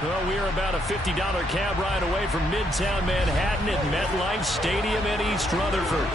Well, we are about a $50 cab ride away from Midtown Manhattan at MetLife Stadium in East Rutherford.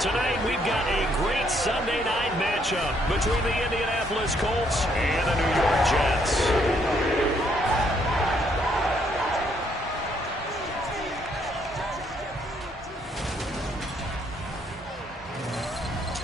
Tonight, we've got a great Sunday night matchup between the Indianapolis Colts and the New York Jets.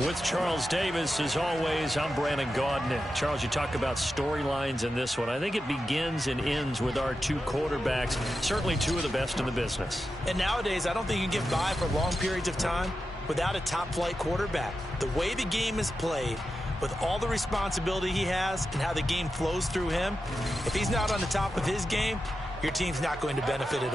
With Charles Davis, as always, I'm Brandon Gaudin. Charles, you talk about storylines in this one. I think it begins and ends with our two quarterbacks, certainly two of the best in the business. And nowadays, I don't think you can get by for long periods of time without a top-flight quarterback. The way the game is played, with all the responsibility he has and how the game flows through him, if he's not on the top of his game, your team's not going to benefit at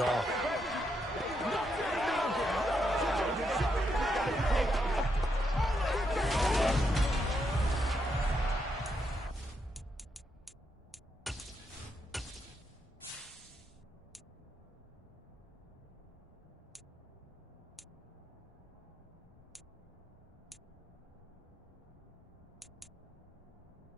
all.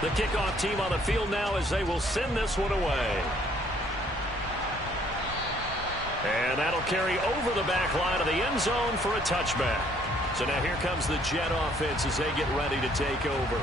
The kickoff team on the field now as they will send this one away. And that'll carry over the back line of the end zone for a touchback. So now here comes the Jet offense as they get ready to take over.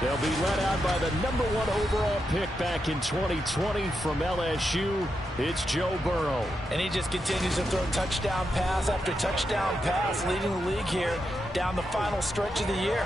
They'll be led out by the #1 overall pick back in 2020 from LSU. It's Joe Burrow. And he just continues to throw touchdown pass after touchdown pass, leading the league here down the final stretch of the year.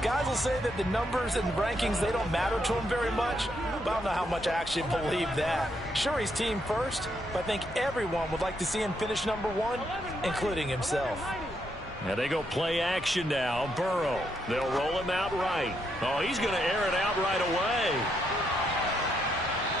Guys will say that the numbers and rankings, they don't matter to him very much, but I don't know how much I actually believe that. Sure, he's team first, but I think everyone would like to see him finish #1, including himself. And they go play action now. Burrow. They'll roll him out right. Oh, he's going to air it out right away.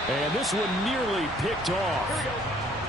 And this one nearly picked off.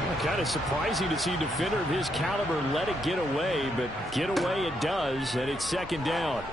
Well, kind of surprising to see a defender of his caliber let it get away, but get away it does, and it's second down.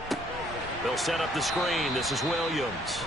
They'll set up the screen. This is Williams.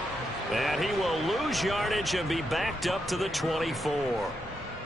And he will lose yardage and be backed up to the 24.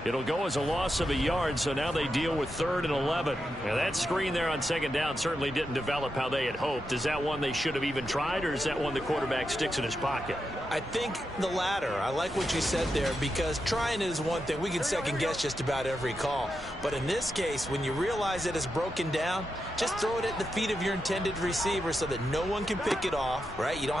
It'll go as a loss of a yard, so now they deal with 3rd and 11. Now that screen there on second down certainly didn't develop how they had hoped. Is that one they should have even tried, or is that one the quarterback sticks in his pocket? I think the latter. I like what you said there, because trying is one thing. We can second guess just about every call. But in this case, when you realize that it's broken down, just throw it at the feet of your intended receiver so that no one can pick it off, right? You don't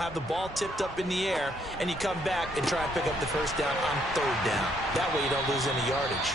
have the ball tipped up in the air, and you come back and try and pick up the first down on 3rd down. That way you don't lose any yardage.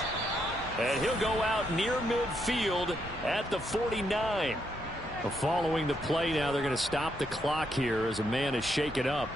And he'll go out near midfield at the 49. Following the play now, they're going to stop the clock here as a man is shaken up.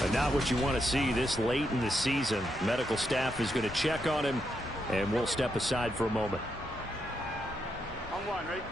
And not what you want to see this late in the season. Medical staff is going to check on him, and we'll step aside for a moment. On one, right?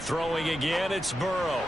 Throwing again, it's Burrow.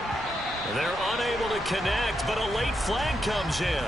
They're unable to connect, but a late flag comes in.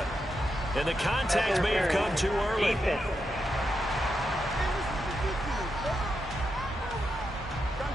And the contact may have come too early.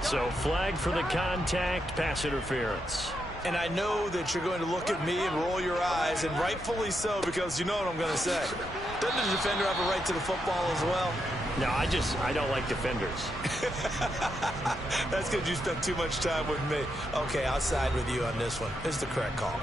So flag for the contact, pass interference. And I know that you're going to look at me and roll your eyes, and rightfully so, because you know what I'm going to say. Doesn't the defender have a right to the football as well? No, I don't like defenders. That's because you spent too much time with me. Okay, I'll side with you on this one. It's the correct call.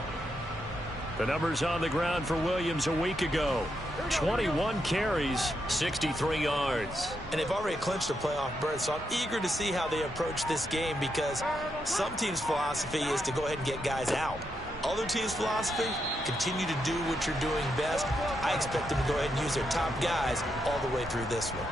The numbers on the ground for Williams a week ago. 21 carries, 63 yards. And they've already clinched a playoff berth, so I'm eager to see how they approach this game, because some teams' philosophy is to go ahead and get guys out. Other teams' philosophy, continue to do what you're doing best. I expect them to go ahead and use their top guys all the way through this one.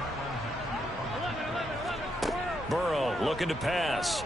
Burrow looking to pass.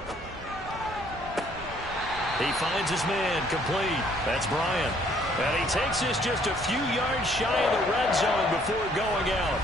He finds his man, complete. That's Bryant. And he takes this just a few yards shy of the red zone before going out.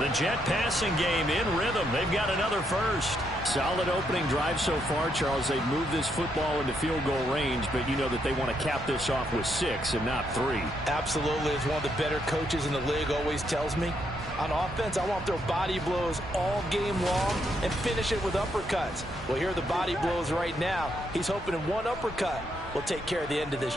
The Jet passing game in rhythm. They've got another first. Solid opening drive so far, Charles. They've moved this football into field goal range, but you know that they want to cap this off with 6 and not 3. Absolutely. As one of the better coaches in the league always tells me, on offense, I want to throw body blows all game long and finish it with uppercuts. Well, here are the body blows right now. He's hoping in one uppercut will take care of the end of this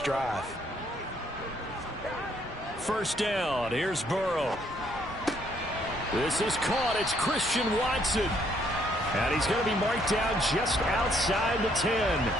drive. First down. Here's Burrow. This is caught. It's Christian Watson. And he's going to be marked down just outside the 10.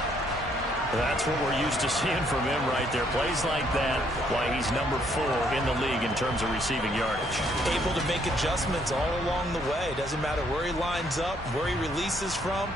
That's what we're used to seeing from him right there. Plays like that, why he's number 4 in the league in terms of receiving yardage. Able to make adjustments all along the way. Doesn't matter where he lines up, where he releases from.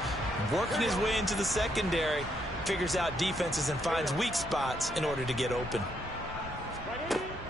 Working his way into the secondary. Figures out defenses and finds weak spots in order to get open.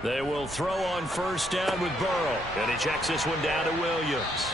They will throw on first down with Burrow. And he checks this one down to Williams.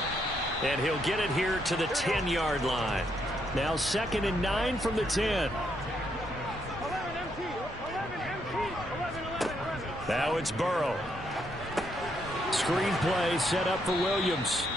And he'll get it here to the 10-yard line. Now 2nd and 9 from the 10. Now it's Burrow. Screen play set up for Williams.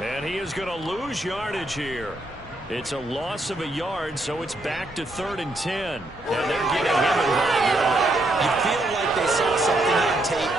And he is going to lose yardage here. It's a loss of a yard, so it's back to 3rd and 10. And they're getting him involved. You feel like they saw something on tape,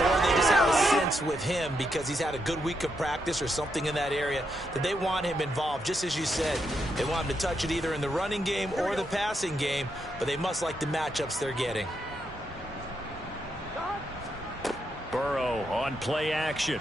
or they just have a sense with him because he's had a good week of practice or something in that area that they want him involved. Just as you said, they want him to touch it either in the running game or the passing game, but they must like the matchups they're getting. Burrow on play action.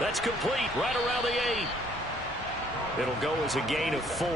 That's complete right around the 8. It'll go as a gain of 4.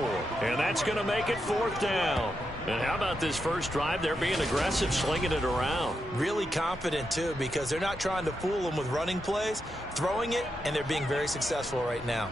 And that's going to make it 4th down. And how about this first drive? They're being aggressive, slinging it around. Really confident, too, because they're not trying to fool them with running plays, throwing it, and they're being very successful right now.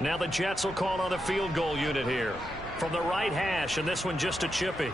Now the Jets will call on a field goal unit here. From the right hash, and this one just a chippy.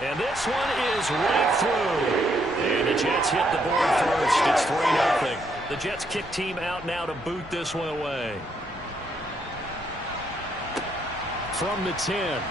And this one is right through. And the Jets hit the board first. It's 3-0. The Jets kick team out now to boot this one away. From the 10.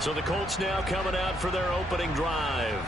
So the Colts now coming out for their opening drive.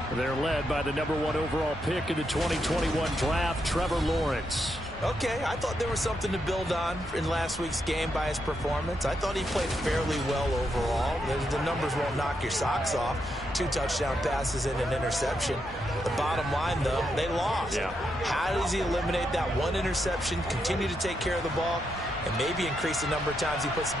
They're led by the #1 overall pick in the 2021 draft, Trevor Lawrence. Okay, I thought there was something to build on in last week's game by his performance. I thought he played fairly well overall. The numbers won't knock your socks off. 2 touchdown passes and an interception. The bottom line, though, they lost. Yeah. How does he eliminate that 1 interception, continue to take care of the ball, and maybe increase the number of times he puts the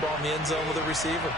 ball in the end zone with a receiver?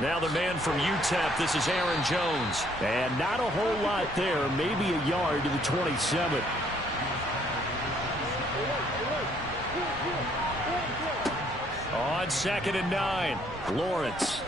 Now the man from UTEP, this is Aaron Jones. And not a whole lot there, maybe a yard to the 27. On 2nd and 9, Lawrence.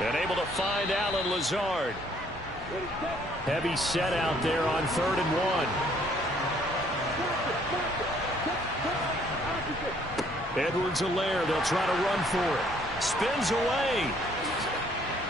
And able to find Alan Lazard. Heavy set out there on 3rd and 1. Edwards-Helaire, they'll try to run for it. Spins away.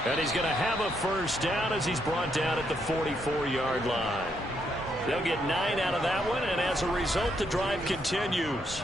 And he's going to have a first down as he's brought down at the 44-yard line. They'll get 9 out of that one, and as a result, the drive continues.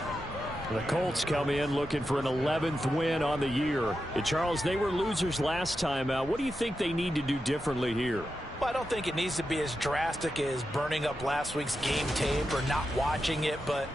The Colts come in looking for an 11th win on the year. And Charles, they were losers last time out. What do you think they need to do differently here? Well, I don't think it needs to be as drastic as burning up last week's game tape or not watching it, but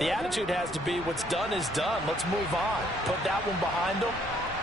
the attitude has to be what's done is done. Let's move on. Put that one behind them.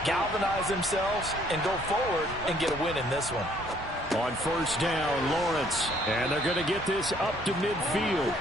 Galvanize themselves and go forward and get a win in this one. On first down, Lawrence. And they're going to get this up to midfield.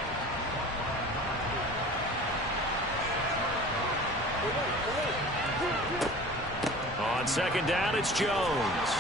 On 2nd down, it's Jones.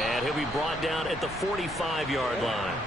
And he'll be brought down at the 45-yard line.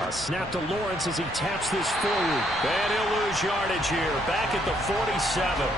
A snap to Lawrence as he taps this forward. And he'll lose yardage here. Back at the 47.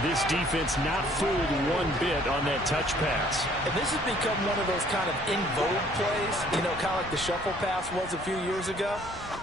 This defense not fooled one bit on that touch pass. And this has become one of those kind of in vogue plays, you know, kind of like the shuffle pass was a few years ago.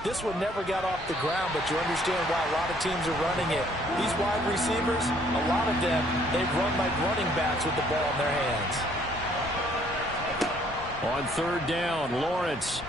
This one never got off the ground, but you understand why a lot of teams are running it. These wide receivers, a lot of them, they've run like running backs with the ball in their hands. On third down, Lawrence.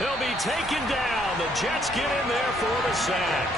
He'll be taken down. The Jets get in there for the sack.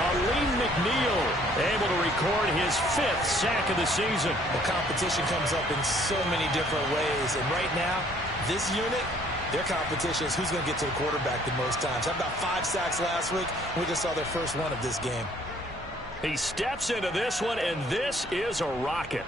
Aleem McNeil able to record his 5th sack of the season. The competition comes up in so many different ways, and right now, this unit, their competition is who's going to get to the quarterback the most times. How about 5 sacks last week? We just saw their first one of this game. He steps into this one, and this is a rocket.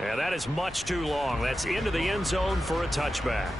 Yeah, that is much too long. That's into the end zone for a touchback.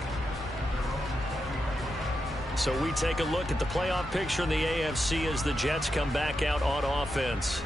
So we take a look at the playoff picture in the AFC as the Jets come back out on offense.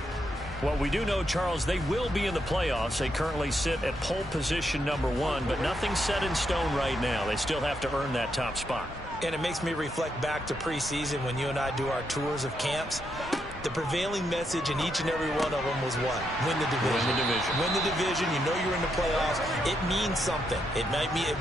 Well, we do know, Charles, they will be in the playoffs. They currently sit at pole position number 1, but nothing's set in stone right now. They still have to earn that top spot. And it makes me reflect back to preseason when you and I do our tours of camps. The prevailing message in each and every one of them was what? Win the division. Win the division. Win the division. You know you're in the playoffs. It means something. It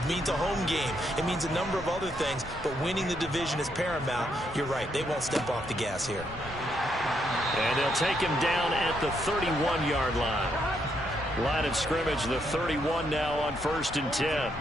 means a home game. It means a number of other things, but winning the division is paramount. You're right. They won't step off the gas here. And they'll take him down at the 31-yard line. Line of scrimmage, the 31 now on 1st and 10.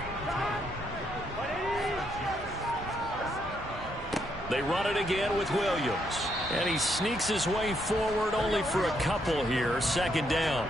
They run it again with Williams. And he sneaks his way forward only for a couple here. 2nd down.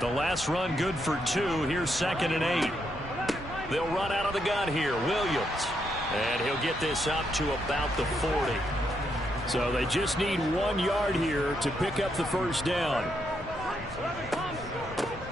The last run good for 2. Here's 2nd and 8. They'll run out of the gun here. Williams. And he'll get this up to about the 40. So they just need 1 yard here to pick up the first down.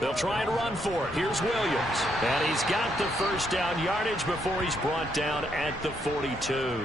They'll try and run for it. Here's Williams. And he's got the first down yardage before he's brought down at the 42.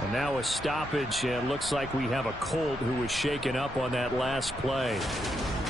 And now a stoppage, and looks like we have a Colt who was shaken up on that last play.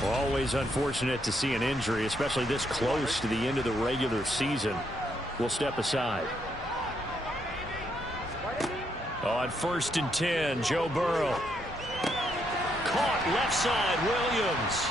Always unfortunate to see an injury, especially this close to the end of the regular season. We'll step aside. On 1st and 10, Joe Burrow. Caught left side, Williams.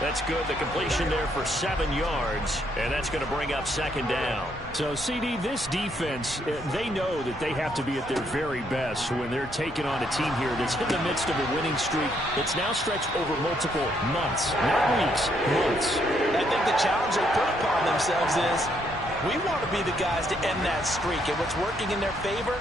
That's good. The completion there for 7 yards, and that's going to bring up 2nd down. So, CD, this defense, they know that they have to be at their very best when they're taking on a team here that's in the midst of a winning streak that's now stretched over multiple months, not weeks, months. I think the challenge they put upon themselves is we want to be the guys to end that streak, and what's working in their favor,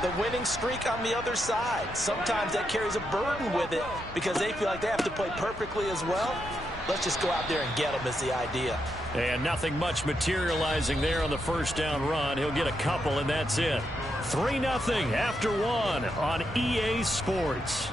the winning streak on the other side. Sometimes that carries a burden with it because they feel like they have to play perfectly as well. Let's just go out there and get them is the idea. And nothing much materializing there on the first down run. He'll get a couple, and that's it. 3-0 after 1 on EA Sports.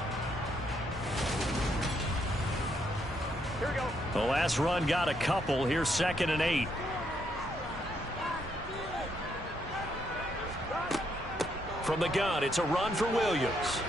Here we go. The last run got a couple. Here's 2nd and 8. From the gun, it's a run for Williams.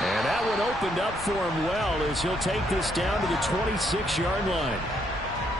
And that one opened up for him well as he'll take this down to the 26-yard line.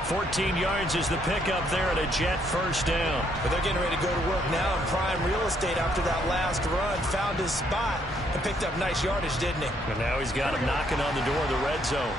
14 yards is the pickup there at a Jet first down. But they're getting ready to go to work now in prime real estate after that last run. Found his spot and picked up nice yardage, didn't he? And now he's got him knocking on the door of the red zone.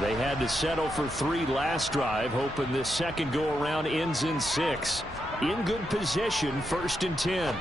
They had to settle for 3 last drive, hoping this second go-around ends in 6. In good position, 1st and 10.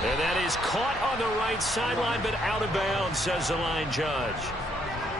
And that is caught on the right sideline, but out of bounds, says the line judge.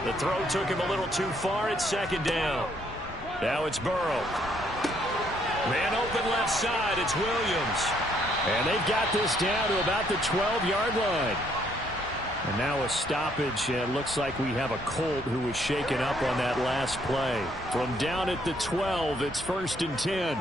The throw took him a little too far. It's 2nd down. Now it's Burrow. Man open left side. It's Williams. And they've got this down to about the 12-yard line. And now a stoppage, and it looks like we have a Colt who was shaken up on that last play. From down at the 12, it's 1st and 10.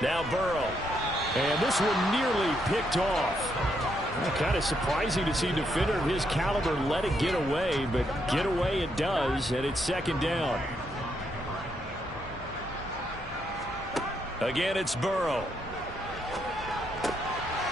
Now Burrow. And this one nearly picked off. Kind of surprising to see a defender of his caliber let it get away, but get away it does, and it's 2nd down. Again, it's Burrow.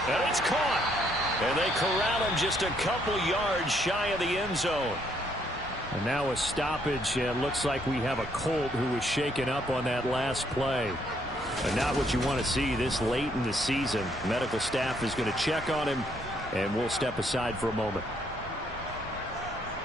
And it's caught. And they corral him just a couple yards shy of the end zone. And now a stoppage, and it looks like we have a Colt who was shaken up on that last play. And not what you want to see this late in the season. Medical staff is going to check on him, and we'll step aside for a moment.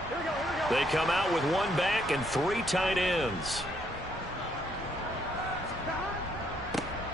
Here we go. They come out with 1 back and 3 tight ends.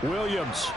Williams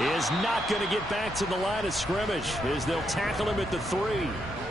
is not going to get back to the line of scrimmage as they'll tackle him at the 3.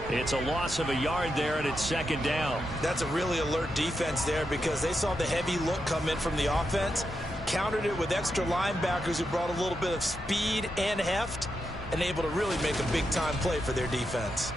It's a loss of a yard there, and it's second down. That's a really alert defense there because they saw the heavy look come in from the offense, countered it with extra linebackers who brought a little bit of speed and heft, and able to really make a big-time play for their defense.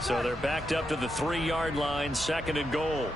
So they're backed up to the 3-yard line, second and goal.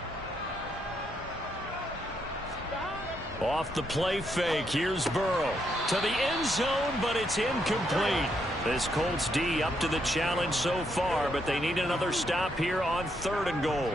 Off the play fake, here's Burrow to the end zone, but it's incomplete. This Colts D up to the challenge so far, but they need another stop here on 3rd and goal.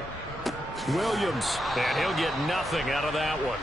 Williams, and he'll get nothing out of that one.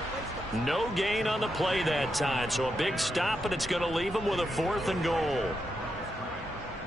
No gain on the play that time, so a big stop, and it's going to leave him with a 4th and goal.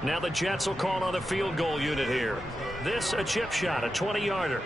Now the Jets will call on the field goal unit here. This a chip shot, a 20-yarder.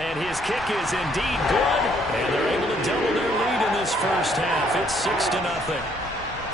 And his kick is indeed good, and they're able to double their lead in this first half. It's 6-0.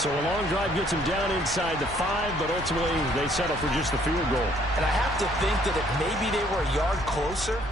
So a long drive gets them down inside the 5, but ultimately they settle for just the field goal. And I have to think that if maybe they were a yard closer,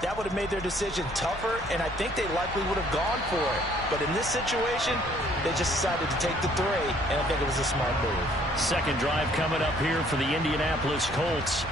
that would have made their decision tougher, and I think they likely would have gone for it. But in this situation, they just decided to take the 3, and I think it was a smart move. Second drive coming up here for the Indianapolis Colts.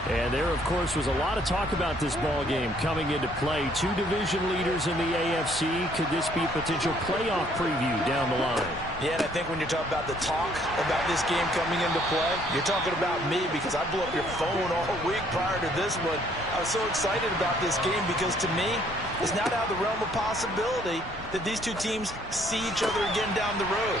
And there, of course, was a lot of talk about this ball game coming into play. 2 division leaders in the AFC. Could this be a potential playoff preview down the line? Yeah, and I think when you're talking about the talk about this game coming into play, you're talking about me because I blew up your phone all week prior to this one. I was so excited about this game because to me, it's not out of the realm of possibility that these two teams see each other again down the road.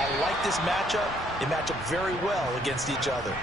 I like this matchup. They match up very well against each other.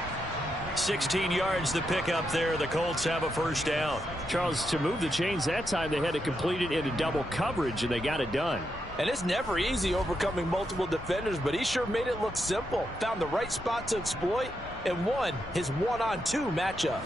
16 yards the pick up there. The Colts have a first down. Charles, to move the chains that time, they had to complete it into double coverage, and they got it done. And it's never easy overcoming multiple defenders, but he sure made it look simple. Found the right spot to exploit and won his 1-on-2 matchup.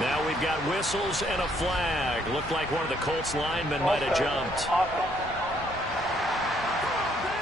Now we've got whistles and a flag. Looked like one of the Colts linemen might have jumped.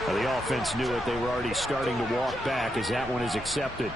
Well, the offense knew it. They were already starting to walk back as that one is accepted.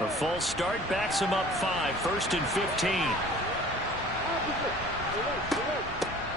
A false start backs him up 5. 1st and 15.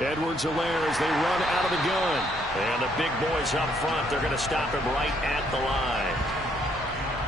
Edwards-Helaire as they run out of the gun. And the big boys up front, they're going to stop him right at the line.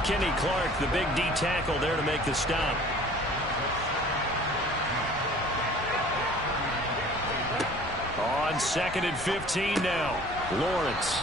Kenny Clark, the big D tackle there to make the stop. On 2nd and 15 now. Lawrence.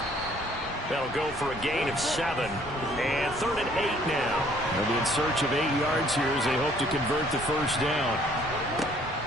That'll go for a gain of 7. And 3rd and 8 now. They'll be in search of 8 yards here as they hope to convert the first down.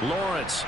Lawrence.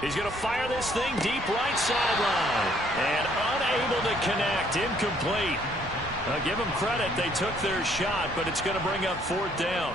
He's going to fire this thing deep right sideline. And unable to connect. Incomplete. Now give them credit. They took their shot, but it's going to bring up 4th down.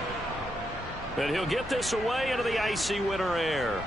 But he'll get this away into the icy winter air.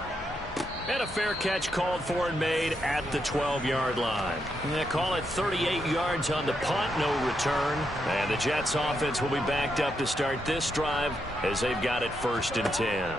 And a fair catch called for and made at the 12-yard line. Yeah, call it 38 yards on the punt, no return. And the Jets offense will be backed up to start this drive as they've got it 1st and 10.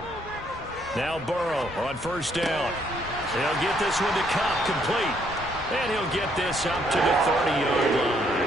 Now Burrow on 1st down. He'll get this one to Cup, complete. And he'll get this up to the 30-yard line.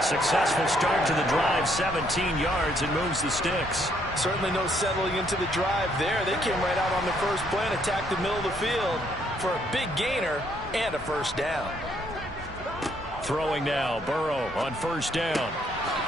Successful start to the drive, 17 yards, and moves the sticks. Certainly no settling into the drive there. They came right out on the first play and attacked the middle of the field for a big gainer and a first down. Throwing now, Burrow on 1st down.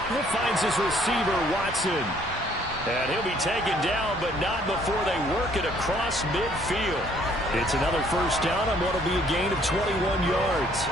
He finds his receiver, Watson. And he'll be taken down, but not before they work it across midfield. It's another first down on what will be a gain of 21 yards.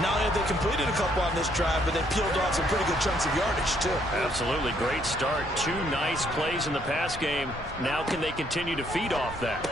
Not only have they completed a couple on this drive, but they peeled off some pretty good chunks of yardage, too. Absolutely. Great start. 2 nice plays in the pass game. Now can they continue to feed off that?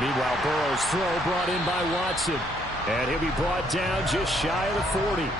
Meanwhile, Burrow's throw brought in by Watson. And he'll be brought down just shy of the 40.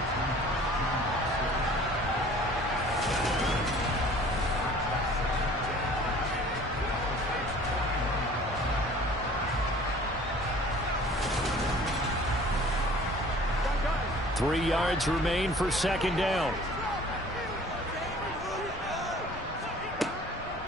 Three yards remain for 2nd down.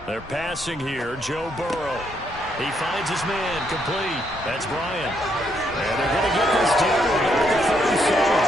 They're passing here. Joe Burrow. He finds his man, complete. That's Bryant. And they're going to get this down about the zone.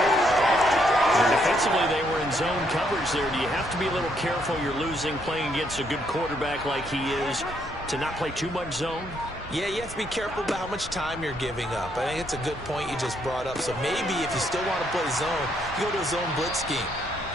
And defensively, they were in zone coverage there. Do you have to be a little careful? You're losing, playing against a good quarterback like he is, to not play too much zone? Yeah, you have to be careful about how much time you're giving up. I think it's a good point you just brought up. So maybe if you still want to play zone, you go to a zone blitz scheme.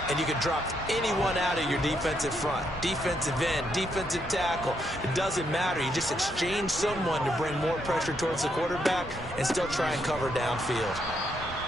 And you can drop anyone out of your defensive front. Defensive end, defensive tackle. It doesn't matter. You just exchange someone to bring more pressure towards the quarterback and still try and cover downfield.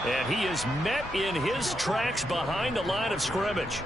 And he is met in his tracks behind the line of scrimmage.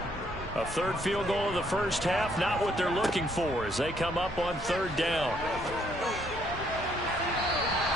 A third field goal of the first half, not what they're looking for as they come up on third down.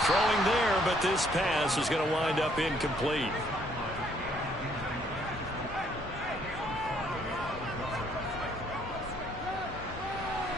Throwing there, but this pass is going to wind up incomplete.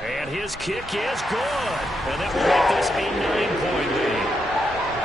And his kick is good. And that will make this a 9-point lead.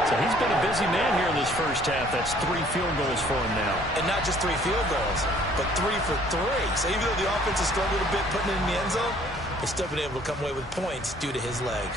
So he's been a busy man here in this first half. That's 3 field goals for him now. And not just 3 field goals, but 3 for 3. So even though the offense has struggled a bit putting it in the end zone, they've still been able to come away with points due to his leg.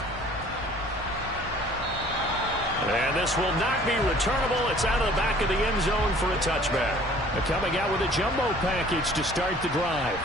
And this will not be returnable. It's out of the back of the end zone for a touchback. They're coming out with a jumbo package to start the drive.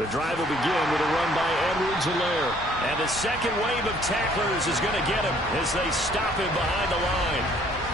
The drive will begin with a run by Edwards-Helaire. And the second wave of tacklers is going to get him as they stop him behind the line.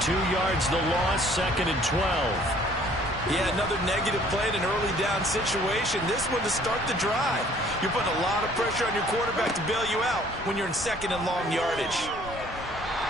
2 yards the loss, 2nd and 12. Yeah, another negative play in an early down situation. This one to start the drive. You're putting a lot of pressure on your quarterback to bail you out when you're in 2nd and long yardage.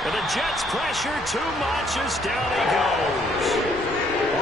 And the Jets pressure too much as down he goes.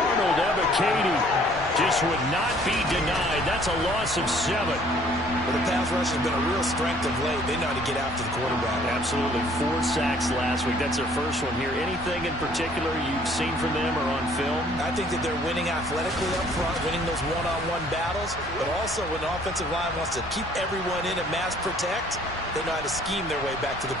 Arnold WK17 just would not be denied. That's a loss of 7. Well, the pass rush has been a real strength of late. They know how to get after the quarterback. Absolutely. 4 sacks last week. That's their first one here. Anything in particular you've seen from them or on film? I think that they're winning athletically up front, winning those one-on-one battles, but also when the offensive line wants to keep everyone in and mass protect, they know how to scheme their way back to the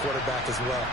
quarterback as well.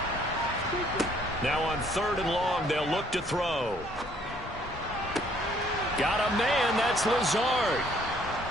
Now on 3rd and long, they'll look to throw. Got a man, that's Lazard.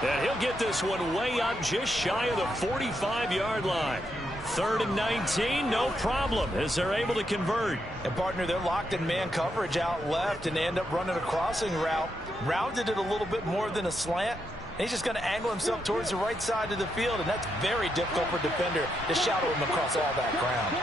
And he'll get this one way up just shy of the 45-yard line. 3rd and 19, no problem, as they're able to convert. And, partner, they're locked in man coverage out left, and they end up running a crossing route. Rounded it a little bit more than a slant. And he's just going to angle himself towards the right side of the field, and that's very difficult for a defender to shadow him across all that ground.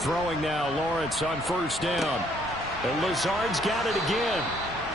Throwing now, Lawrence on 1st down. And Lazard's got it again.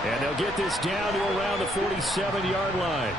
And they'll get this down to around the 47-yard line.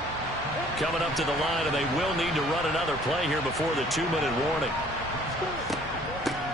Coming up to the line, and they will need to run another play here before the 2-minute warning.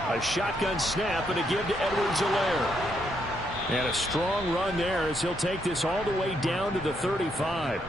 A shotgun snap and a give to Edwards-Helaire. And a strong run there as he'll take this all the way down to the 35.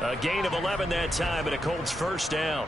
A gain of 11 that time, and a Colts 1st down.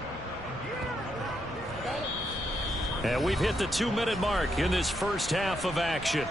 And we've hit the 2-minute mark in this first half of action.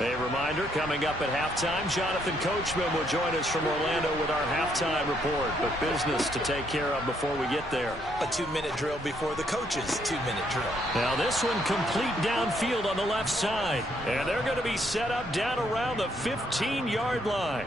A reminder, coming up at halftime, Jonathan Coachman will join us from Orlando with our halftime report. But business to take care of before we get there. A 2-minute drill before the coach's 2-minute drill. Now this one complete downfield on the left side. And they're going to be set up down around the 15-yard line.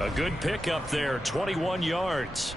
A good pickup there, 21 yards.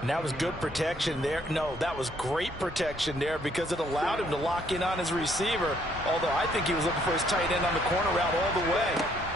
And that was good protection there. No, that was great protection there because it allowed him to lock in on his receiver. Although I think he was looking for his tight end on the corner route all the way.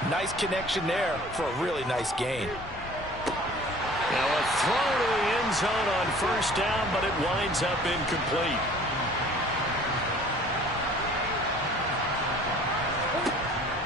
Nice connection there for a really nice gain. Now a throw to the end zone on 1st down, but it winds up incomplete.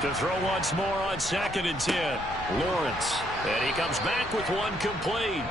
To throw once more on 2nd and 10. Lawrence. And he comes back with one complete.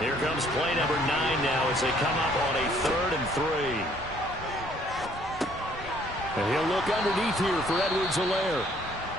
Here comes play number 9 now as they come up on a 3rd and 3. And he'll look underneath here for Edwards-Helaire.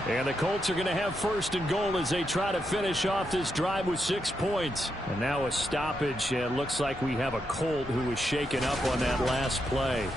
And the Colts are going to have 1st and goal as they try to finish off this drive with 6 points. And now a stoppage, and looks like we have a Colt who was shaken up on that last play.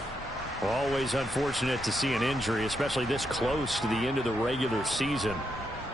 Always unfortunate to see an injury, especially this close to the end of the regular season.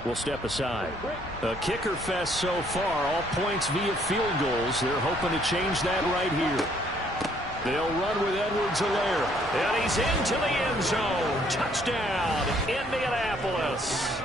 We'll step aside. A kicker fest so far, all points via field goals. They're hoping to change that right here. They'll run with Edwards-Helaire. And he's into the end zone. Touchdown, Indianapolis.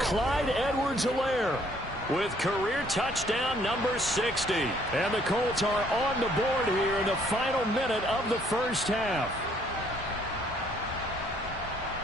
Clyde Edwards-Helaire. with career touchdown number 60. And the Colts are on the board here in the final minute of the first half.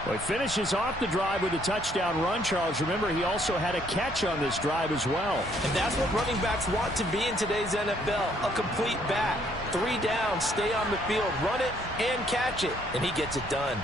Well, he finishes off the drive with a touchdown run, Charles. Remember, he also had a catch on this drive as well. And that's what running backs want to be in today's NFL, a complete back. 3 down, stay on the field, run it, and catch it. And he gets it done.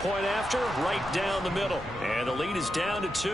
Point after, right down the middle. And the lead is down to 2.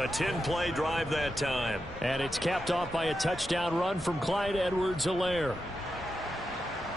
A 10-play drive that time. And it's capped off by a touchdown run from Clyde Edwards-Helaire.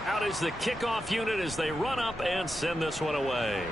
Out is the kickoff unit as they run up and send this one away.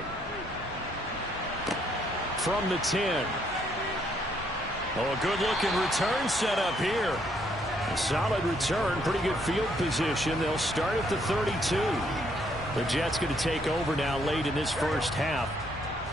From the 10. Oh, a good-looking return set up here. A solid return, pretty good field position. They'll start at the 32. The Jets going to take over now late in this first half.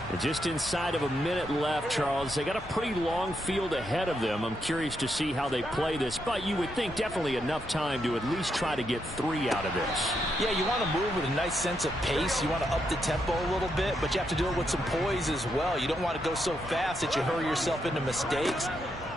And just inside of a minute left, Charles. They got a pretty long field ahead of them. I'm curious to see how they play this, but you would think definitely enough time to at least try to get 3 out of this. Yeah, you want to move with a nice sense of pace. You want to up the tempo a little bit, but you have to do it with some poise as well. You don't want to go so fast that you hurry yourself into mistakes.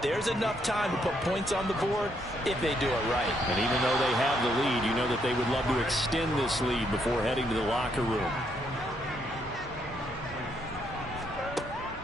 There's enough time to put points on the board if they do it right. And even though they have the lead, you know that they would love to extend this lead before heading to the locker room.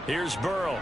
Here's Burrow.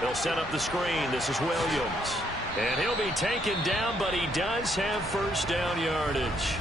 He'll set up the screen. This is Williams. And he'll be taken down, but he does have first down yardage.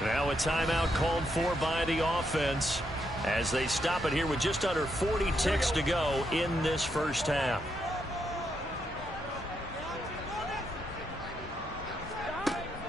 Now a timeout called for by the offense as they stop it here with just under 40 ticks to go in this first half.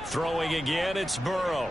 Throwing again, it's Burrow.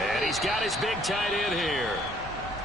And he's got his big tight end here.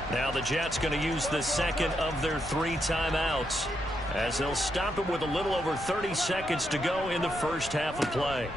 Now the Jets going to use the second of their 3 timeouts as they'll stop it with a little over 30 seconds to go in the first half of play.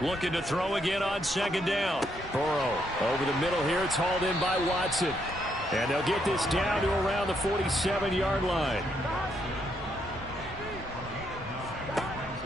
Looking to throw again on second down. Burrow over the middle here. It's hauled in by Watson. And they'll get this down to around the 47-yard line.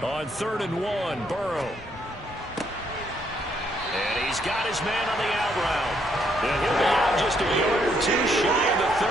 On 3rd and 1, Burrow. And he's got his man on the out route. And he'll be out just a yard or 2 shy of the 30.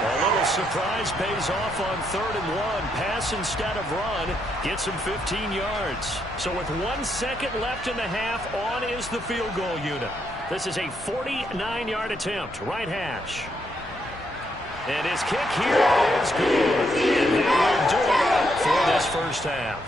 A little surprise pays off on 3rd and 1. Pass instead of run. Gets him 15 yards. So with 1 second left in the half, on is the field goal unit. This is a 49-yard attempt. Right hash. And his kick here is good. And that will do it for this first half.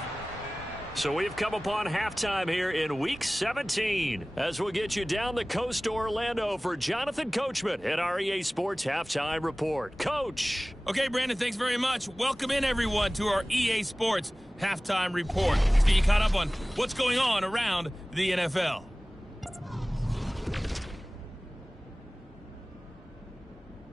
So we've come upon halftime here in Week 17 as we'll get you down the coast to Orlando for Jonathan Coachman at our EA Sports Halftime Report. Coach. Okay, Brandon, thanks very much. Welcome in, everyone, to our EA Sports Halftime Report. Let's get you caught up on what's going on around the NFL.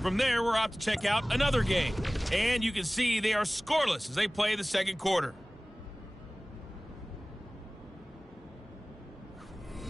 From there, we're off to check out another game. And you can see they are scoreless as they play the second quarter.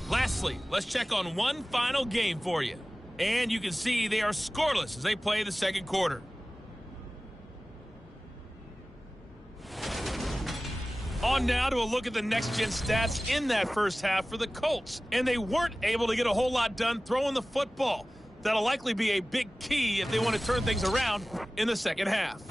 Lastly, let's check on one final game for you. And you can see they are scoreless as they play the second quarter. On now to a look at the next-gen stats in that first half for the Colts. And they weren't able to get a whole lot done throwing the football. That'll likely be a big key if they want to turn things around in the second half.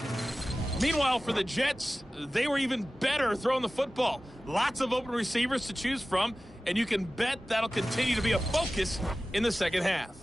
Meanwhile, for the Jets, they were even better throwing the football. Lots of open receivers to choose from, and you can bet that'll continue to be a focus in the second half.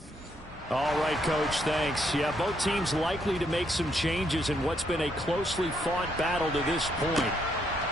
All right, Coach, thanks. Yeah, both teams likely to make some changes in what's been a closely fought battle to this point.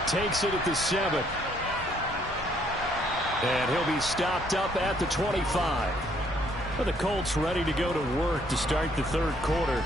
Takes it at the 7. And he'll be stopped up at the 25. Well, the Colts ready to go to work to start the third quarter.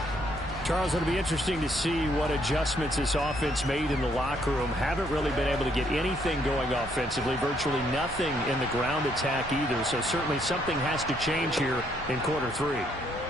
Charles, it'll be interesting to see what adjustments this offense made in the locker room. Haven't really been able to get anything going offensively, virtually nothing in the ground attack either. So certainly something has to change here in quarter 3.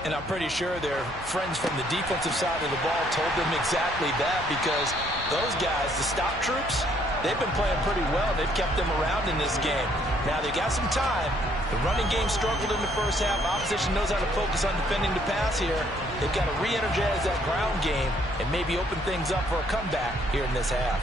And I'm pretty sure their friends from the defensive side of the ball told them exactly that, because those guys, the stop troops, they've been playing pretty well. They've kept them around in this game. Now they got some time. The running game struggled in the first half. Opposition knows how to focus on defending the pass here. They've got to re-energize that ground game and maybe open things up for a comeback here in this half.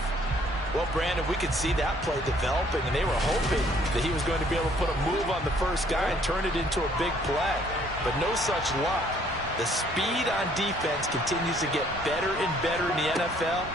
Well, Brandon, we could see that play developing, and they were hoping that he was going to be able to put a move on the first guy and turn it into a big play. But no such luck. The speed on defense continues to get better and better in the NFL.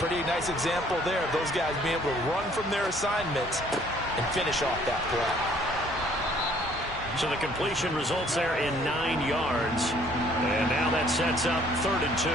Pretty nice example there of those guys being able to run from their assignments and finish off that play. So the completion results there in 9 yards. And now that sets up 3rd and 2.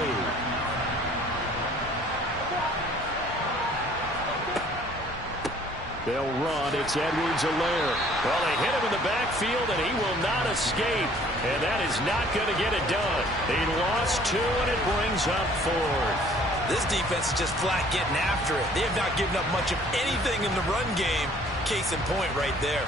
They'll run. It's Edwards-Helaire. Well, they hit him in the backfield, and he will not escape. And that is not going to get it done. He lost 2, and it brings up 4th. This defense is just flat getting after it. They have not given up much of anything in the run game. Case in point right there.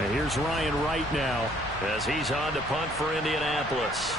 And here's Ryan Wright now as he's on to punt for Indianapolis.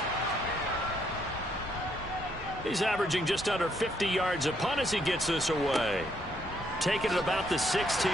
He's averaging just under 50 yards a punt as he gets this away. Taking it about the 16.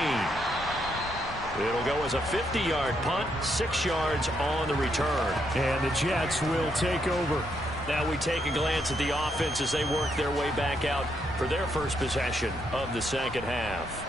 It'll go as a 50-yard punt, 6 yards on the return. And the Jets will take over. Now we take a glance at the offense as they work their way back out for their first possession of the second half.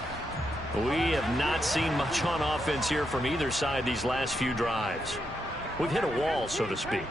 We have not seen much on offense here from either side these last few drives. We've hit a wall, so to speak.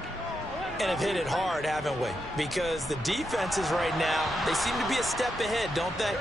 And have hit it hard, haven't we? Because the defenses right now, they seem to be a step ahead, don't they?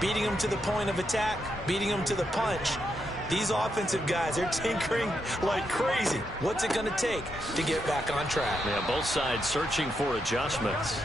Beating them to the point of attack, beating them to the punch. These offensive guys are tinkering like crazy. What's it going to take to get back on track? Yeah, both sides searching for adjustments.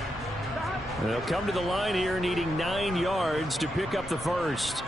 They'll come to the line here needing 9 yards to pick up the first.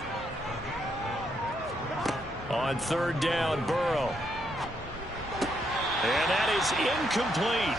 On 3rd down, Burrow. And that is incomplete.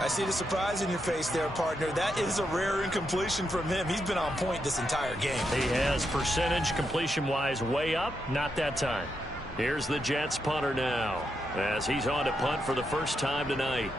I see the surprise in your face there, partner. That is a rare incompletion from him. He's been on point this entire game. He has percentage completion-wise way up. Not that time. Here's the Jets punter now as he's on to punt for the first time tonight.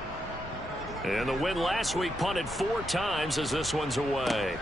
And the win last week punted 4 times as this one's away.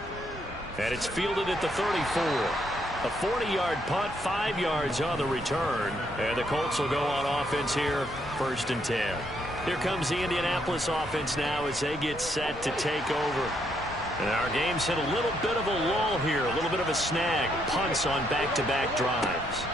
And it's fielded at the 34. A 40-yard punt, 5 yards on the return. And the Colts will go on offense here, 1st and 10. Here comes the Indianapolis offense now as they get set to take over. And our game's hit a little bit of a lull here, a little bit of a snag. Punts on back-to-back drives.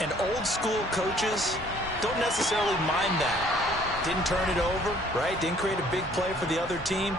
And old-school coaches don't necessarily mind that. Didn't turn it over, right? Didn't create a big play for the other team.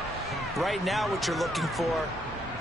Right now what you're looking for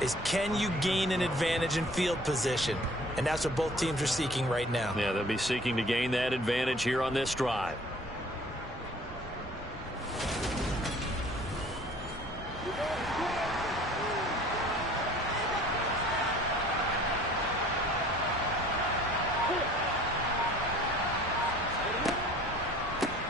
is can you gain an advantage in field position? And that's what both teams are seeking right now. Yeah, they'll be seeking to gain that advantage here on this drive.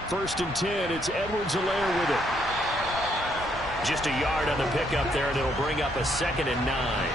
First and 10, it's Edwards-Helaire with it. Just a yard on the pickup there, and it'll bring up a 2nd and 9.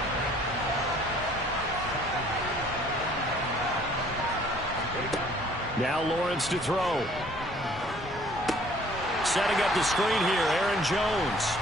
Now Lawrence to throw. Setting up the screen here, Aaron Jones.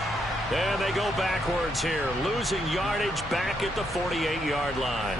And they go backwards here, losing yardage back at the 48-yard line.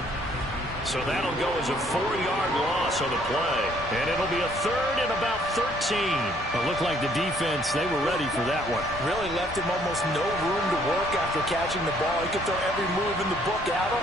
So that'll go as a 4-yard loss on the play. And it'll be a 3rd and about 13. It looked like the defense, they were ready for that one. Really left him almost no room to work after catching the ball. He could throw every move in the book at him.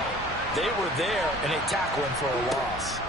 They were there, and they tackle him for a loss.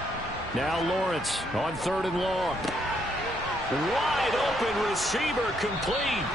Now Lawrence on 3rd and long. Wide open receiver complete.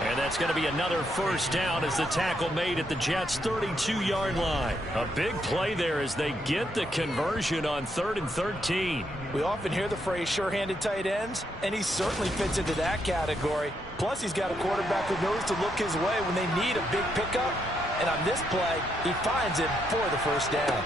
And that's going to be another first down as the tackle made at the Jets' 32-yard line. A big play there as they get the conversion on 3rd and 13. We often hear the phrase sure-handed tight ends, and he certainly fits into that category. Plus, he's got a quarterback who knows to look his way when they need a big pickup. And on this play, he finds it for the first down.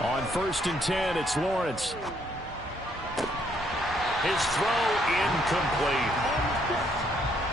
On 1st and 10, it's Lawrence. His throw incomplete.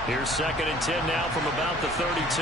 Here's 2nd and 10 now from about the 32.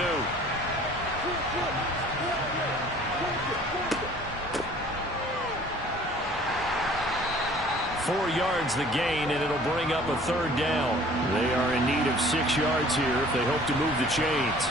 Four yards the gain, and it'll bring up a 3rd down. They are in need of 6 yards here if they hope to move the chains.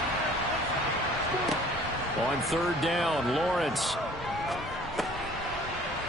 On 3rd down, Lawrence.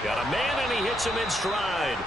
Got a man, and he hits him in stride.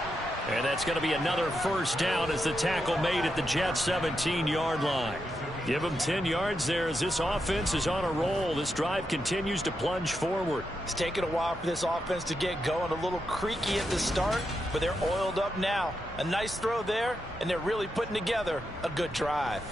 And that's going to be another first down as the tackle made at the Jets' 17-yard line. Give them 10 yards there as this offense is on a roll. This drive continues to plunge forward. It's taken a while for this offense to get going. A little creaky at the start, but they're oiled up now. A nice throw there, and they're really putting together a good drive.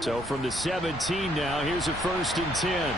So from the 17 now, here's a 1st and 10.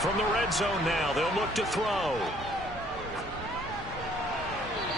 From the red zone now, they'll look to throw.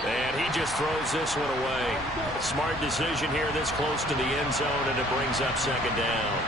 And he just throws this one away. Smart decision here this close to the end zone, and it brings up 2nd down.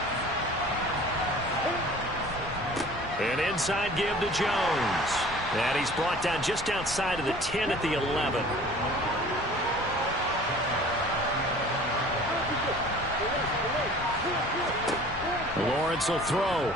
An inside give to Jones. And he's brought down just outside of the 10 at the 11. Lawrence will throw.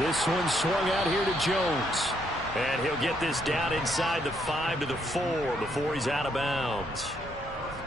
This one swung out here to Jones. And he'll get this down inside the 5 to the 4 before he's out of bounds.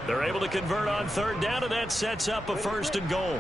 They're able to convert on 3rd down, and that sets up a 1st and goal.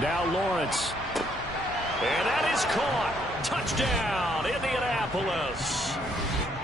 Now Lawrence. And that is caught. Touchdown, Indianapolis.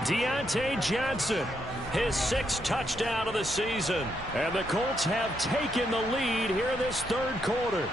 Deontay Johnson, his 6th touchdown of the season. And the Colts have taken the lead here in this 3rd quarter.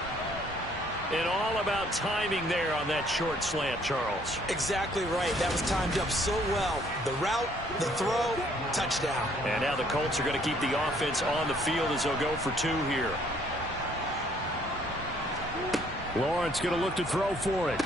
And all about timing there on that short slant, Charles. Exactly right. That was timed up so well. The route, the throw, touchdown. And now the Colts are going to keep the offense on the field as they'll go for 2 here. Lawrence going to look to throw for it.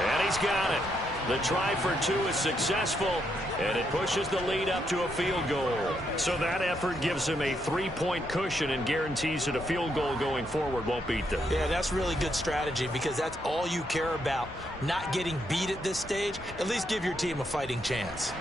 And he's got it. The try for 2 is successful, and it pushes the lead up to a field goal. So that effort gives him a 3-point cushion and guarantees that a field goal going forward won't beat them. Yeah, that's really good strategy because that's all you care about. Not getting beat at this stage. At least give your team a fighting chance.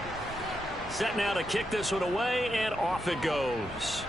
Set now to kick this one away, and off it goes.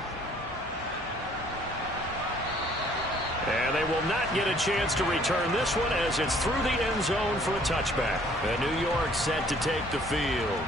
And they will not get a chance to return this one as it's through the end zone for a touchback. And New York set to take the field.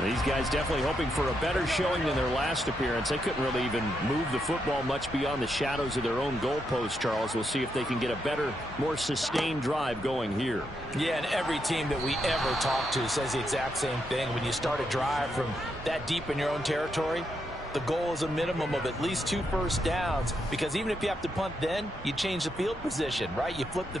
These guys definitely hoping for a better showing than their last appearance. They couldn't really even move the football much beyond the shadows of their own goalpost, Charles. We'll see if they can get a better, more sustained drive going here. Yeah, and every team that we ever talk to says the exact same thing. When you start a drive from that deep in your own territory, the goal is a minimum of at least 2 first downs, because even if you have to punt then, you change the field position, right? You flip the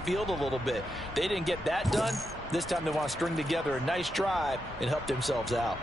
field a little bit. They didn't get that done. This time they want to string together a nice drive and help themselves out.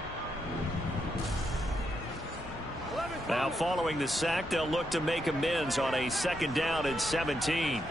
Now following the sack, they'll look to make amends on a 2nd down and 17.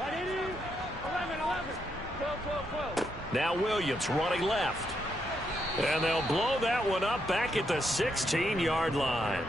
Now Williams running left. And they'll blow that one up back at the 16-yard line.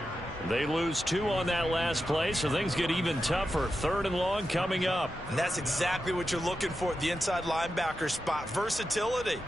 They lose 2 on that last play, so things get even tougher. 3rd and long coming up. And that's exactly what you're looking for at the inside linebacker spot. Versatility.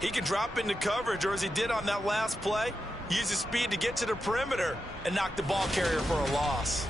He can drop into coverage, or as he did on that last play, use his speed to get to the perimeter and knock the ball carrier for a loss.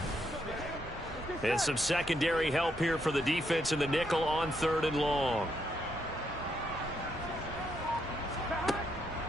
And some secondary help here for the defense in the nickel on 3rd and long.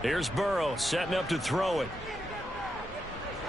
Here's Burrow setting up to throw it.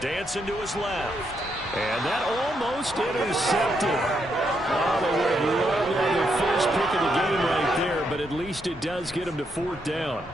Dancing to his left. And that almost intercepted. Oh, they would have loved their first pick of the game right there, but at least it does get them to 4th down.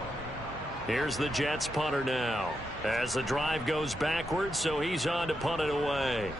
Here's the Jets punter now as the drive goes backwards, so he's on to punt it away.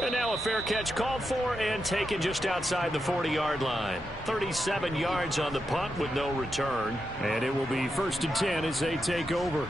And now a fair catch called for and taken just outside the 40-yard line. 37 yards on the punt with no return. And it will be 1st and 10 as they take over.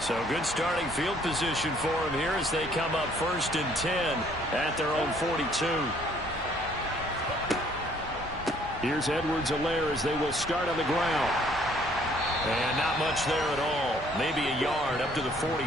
So good starting field position for them here as they come up 1st and 10 at their own 42. Here's Edwards-Helaire as they will start on the ground. And not much there at all. Maybe a yard up to the 43.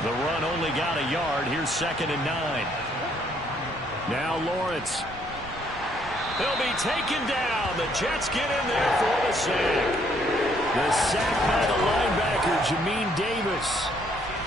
The run only got a yard. Here's 2nd and 9. Now Lawrence. He'll be taken down. The Jets get in there for the sack. The sack by the linebacker, Jamin Davis.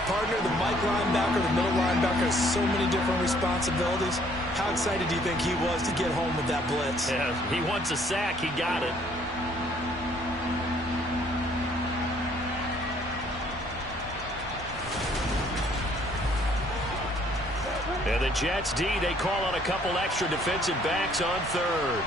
Partner, the Mike linebacker, the middle linebacker has so many different responsibilities. How excited do you think he was to get home with that blitz? Yeah, he wants a sack. He got it. Jets D, they call on a couple extra defensive backs on third.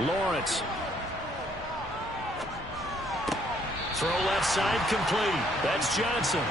Lawrence. Throw left side complete. That's Johnson.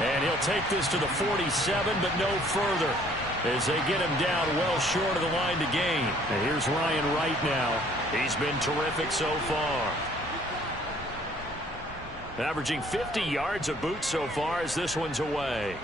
And he'll take this to the 47, but no further as they get him down well short of the line to gain. And here's Ryan Wright now. He's been terrific so far. Averaging 50 yards a boot so far as this one's away.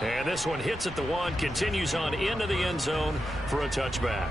And this one hits at the one, continues on into the end zone for a touchback.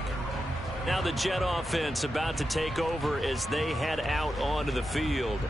Now the Jet offense about to take over as they head out onto the field.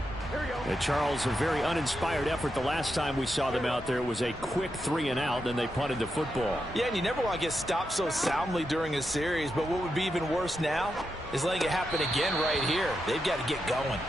And Charles, a very uninspired effort the last time we saw them out there. It was a quick 3 and out, then they punted the football. Yeah, and you never want to get stopped so soundly during a series, but what would be even worse now is letting it happen again right here. They've got to get going.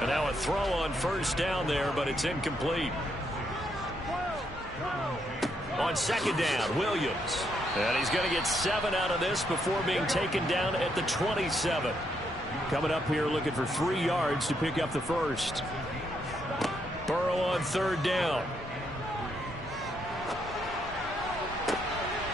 And now a throw on first down there, but it's incomplete. On second down, Williams. And he's going to get 7 out of this before being taken down at the 27. Coming up here looking for 3 yards to pick up the first. Burrow on third down.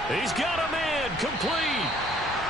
He's got a man complete.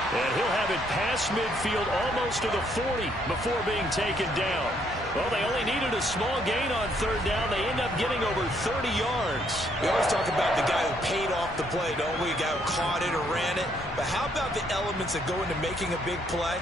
And he'll have it past midfield almost to the 40 before being taken down. Well, they only needed a small gain on third down. They end up getting over 30 yards. We always talk about the guy who paid off the play, don't we? A guy who caught it or ran it. But how about the elements that go into making a big play?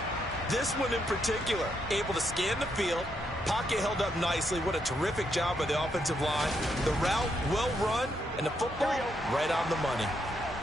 This one in particular, able to scan the field, pocket held up nicely. What a terrific job by the offensive line. The route well run, and the football right on the money.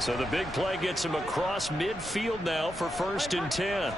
So the big play gets him across midfield now for 1st and 10.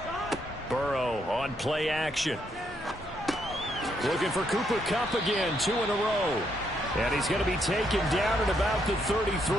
Burrow on play action. Looking for Cooper Kupp again, 2 in a row. And he's going to be taken down at about the 33.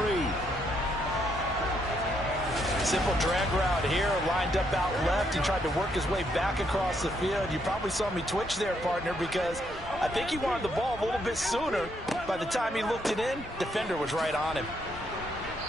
Simple drag route here, lined up out left. He tried to work his way back across the field. You probably saw me twitch there, partner, because I think he wanted the ball a little bit sooner. By the time he looked it in, defender was right on him.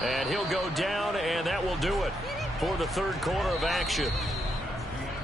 And he'll go down, and that will do it for the third quarter of action.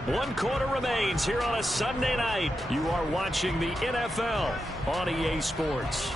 1 quarter remains here on a Sunday night. You are watching the NFL on EA Sports.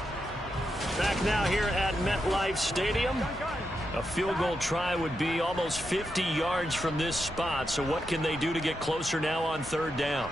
Back now here at MetLife Stadium. A field goal try would be almost 50 yards from this spot. So what can they do to get closer now on third down?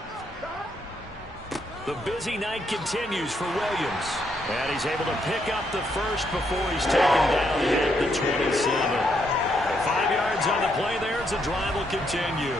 The busy night continues for Williams. And he's able to pick up the first before he's taken down at the 27. 5 yards on the play there as the drive will continue.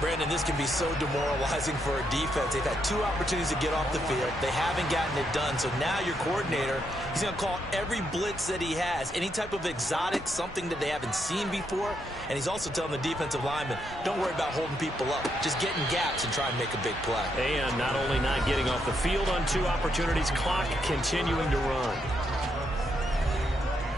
Brandon, this can be so demoralizing for a defense. They've had 2 opportunities to get off the field. They haven't gotten it done. So now your coordinator, he's going to call every blitz that he has, any type of exotic, something that they haven't seen before. And he's also telling the defensive lineman, don't worry about holding people up. Just get in gaps and try and make a big play. And not only not getting off the field on 2 opportunities, clock continuing to run.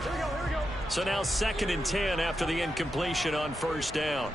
Here we go. So now 2nd and 10 after the incompletion on first down.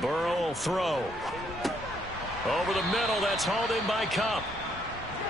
Burrow will throw. Over the middle, that's hauled in by Kupp.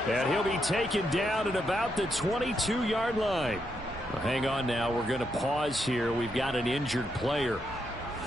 And he'll be taken down at about the 22-yard line. Well, hang on now. We're going to pause here. We've got an injured player.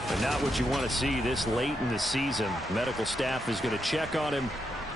But not what you want to see this late in the season. Medical staff is going to check on him,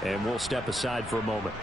and we'll step aside for a moment.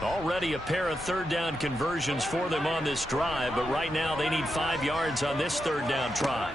Already a pair of third down conversions for them on this drive, but right now they need 5 yards on this third down try.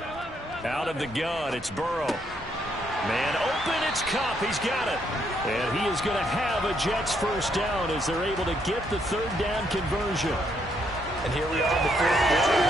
Out of the gun, it's Burrow. Man open, it's Kupp. He's got it. And he is going to have a Jets first down as they're able to get the third down conversion. And here we are in the 4th quarter.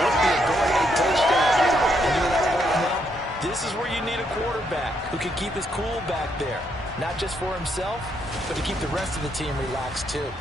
Would be a go-ahead touchdown. And you know that, well, this is where you need a quarterback who can keep his cool back there. Not just for himself, but to keep the rest of the team relaxed too.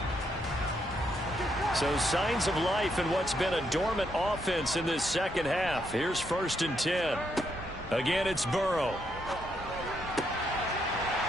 So signs of life in what's been a dormant offense in this second half. Here's 1st and 10. Again, it's Burrow.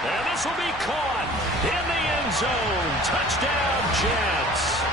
And this will be caught in the end zone. Touchdown, Jets.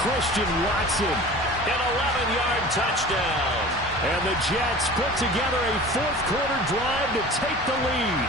Christian Watson, an 11-yard touchdown. And the Jets put together a 4th quarter drive to take the lead.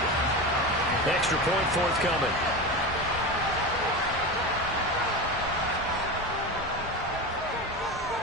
Extra point forthcoming.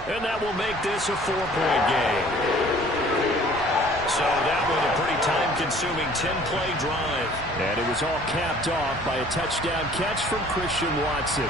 And that will make this a 4-point game. So that was a pretty time-consuming 10-play drive. And it was all capped off by a touchdown catch from Christian Watson.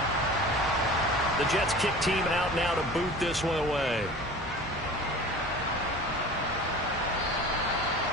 The Jets kick team out now to boot this one away.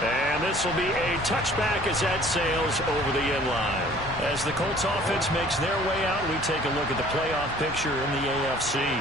And this will be a touchback as that sails over the end line. As the Colts offense makes their way out, we take a look at the playoff picture in the AFC.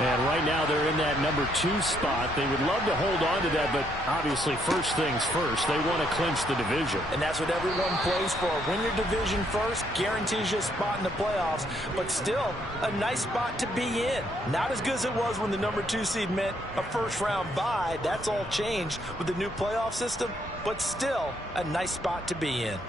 And right now they're in that number 2 spot. They would love to hold on to that, but obviously first things first. They want to clinch the division. And that's what everyone plays for. Win your division first, guarantees you a spot in the playoffs, but still a nice spot to be in. Not as good as it was when the number 2 seed meant a first-round bye. That's all changed with the new playoff system, but still a nice spot to be in.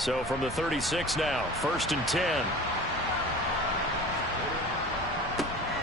So from the 36 now, 1st and 10.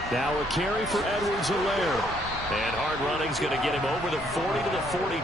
Now a carry for Edwards-Helaire. And hard running's going to get him over the 40 to the 42.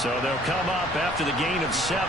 So they'll come up after the gain of 7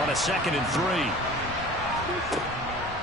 on a 2nd and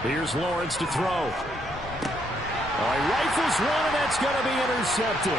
3. Here's Lawrence to throw. He rifles one, and that's going to be intercepted.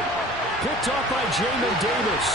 Picked off by Jamin Davis.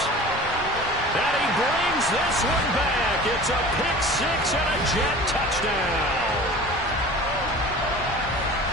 And he brings this one back. It's a pick-6 and a Jet touchdown.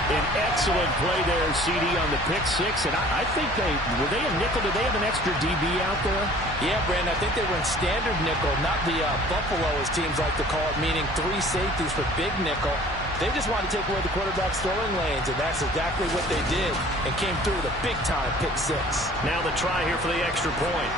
An excellent play there, CD, on the pick-6. And I think were they a nickel? Did they have an extra DB out there? Yeah, Brandon, I think they were in standard nickel, not the Buffalo, as teams like to call it, meaning 3 safeties for big nickel. They just wanted to take away the quarterback's throwing lanes, and that's exactly what they did, and came through with a big-time pick-6. Now the try here for the extra point.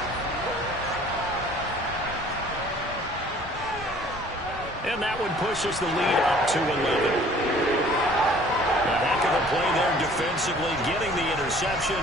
And that one pushes the lead up to 11. A heck of a play there defensively, getting the interception,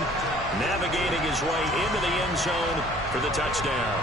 navigating his way into the end zone for the touchdown.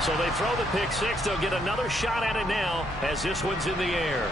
So they throw the pick-6. They'll get another shot at it now as this one's in the air.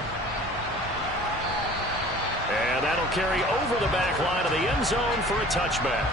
And that'll carry over the back line of the end zone for a touchback.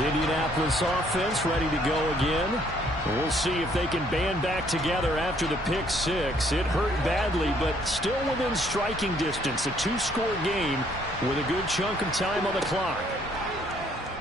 Indianapolis offense ready to go again. We'll see if they can band back together after the pick-6. It hurt badly, but still within striking distance. A 2-score game with a good chunk of time on the clock.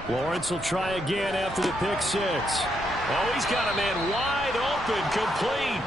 Lawrence will try again after the pick-6. Oh, he's got a man wide open, complete.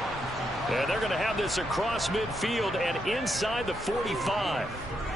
And they're going to have this across midfield and inside the 45.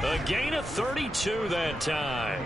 A gain of 32 that time.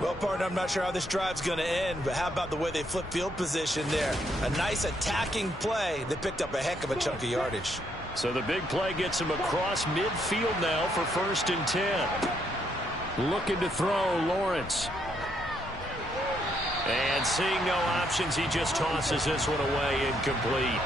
Well, partner, I'm not sure how this drive's going to end, but how about the way they flip field position there? A nice attacking play that picked up a heck of a chunk of yardage. So the big play gets him across midfield now for 1st and 10. Looking to throw, Lawrence. And seeing no options, he just tosses this one away, incomplete.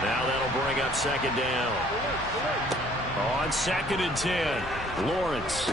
Now that'll bring up 2nd down. On 2nd and 10, Lawrence.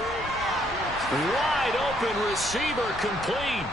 Wide open receiver, complete.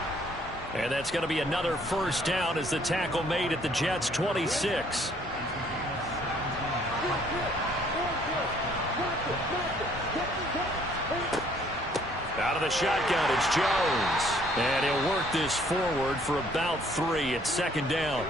And that's going to be another 1st down as the tackle made at the Jets' 26. Out of the shotgun, it's Jones. And he'll work this forward for about 3 at 2nd down.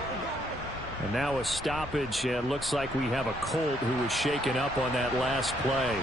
And now a stoppage, and looks like we have a Colt who was shaken up on that last play.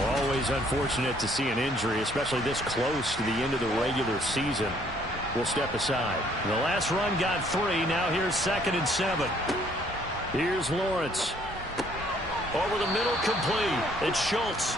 Always unfortunate to see an injury, especially this close to the end of the regular season. We'll step aside. The last run got 3. Now here's 2nd and 7. Here's Lawrence. Over the middle, complete. It's Schultz.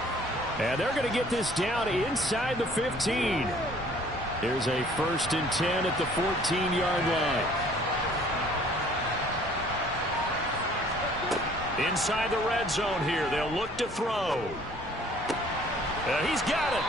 And they're going to get this down inside the 15. Here's a 1st and 10 at the 14-yard line. Inside the red zone here. They'll look to throw. He's got it.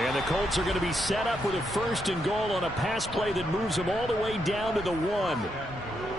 And the Colts are going to be set up with a 1st and goal on a pass play that moves them all the way down to the 1.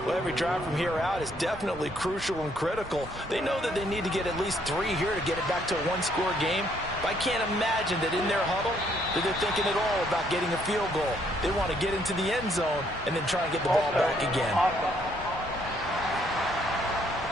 Well, every drive from here out is definitely crucial and critical. They know that they need to get at least 3 here to get it back to a 1-score game. But I can't imagine that in their huddle that they're thinking at all about getting a field goal. They want to get into the end zone and then try and get the ball back again.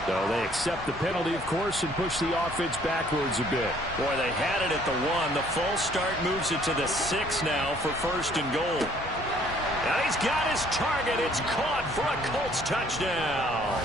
So they accept the penalty, of course, and push the offense backwards a bit. Boy, they had it at the 1. The false start moves it to the 6 now for 1st and goal. Now he's got his target. It's caught for a Colts touchdown.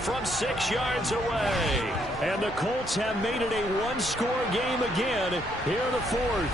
from 6 yards away. And the Colts have made it a one-score game again here in the fourth.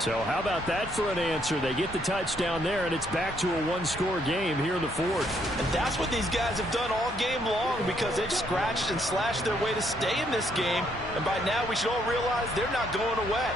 So how about that for an answer? They get the touchdown there, and it's back to a one-score game here in the fourth. And that's what these guys have done all game long, because they've scratched and slashed their way to stay in this game. And by now we should all realize they're not going away.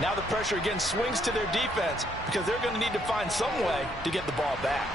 Now the pressure again swings to their defense, because they're going to need to find some way to get the ball back.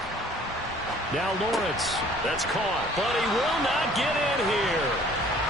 Now Lawrence, that's caught, but he will not get in here.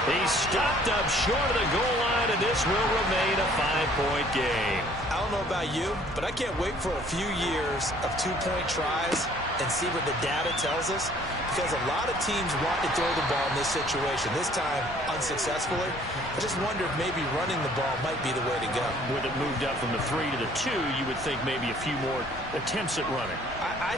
He's stopped up short of the goal line, and this will remain a 5-point game. I don't know about you, but I can't wait for a few years of 2-point tries and see what the data tells us, because a lot of teams want to throw the ball in this situation, this time unsuccessfully. I just wonder if maybe running the ball might be the way to go. When it moved up from the 3 to the 2, you would think maybe a few more attempts at running. I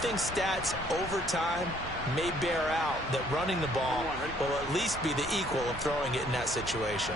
think stats over time may bear out that running the ball will at least be the equal of throwing it in that situation.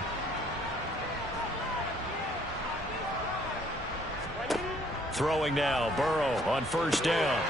Throwing now, Burrow on first down.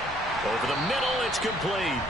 Over the middle, it's complete.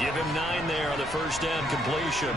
Give him 9 there on the first down completion.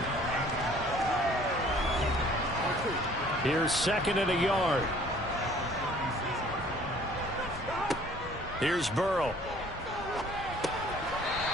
Here's 2nd and a yard. Here's Burrow.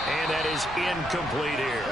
And that is incomplete here.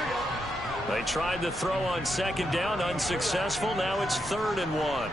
They tried to throw on 2nd down, unsuccessful. Now it's 3rd and 1.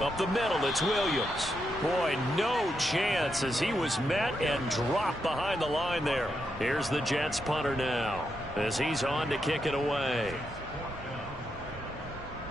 Up the middle, it's Williams. Boy, no chance as he was met and dropped behind the line there. Here's the Jets punter now as he's on to kick it away.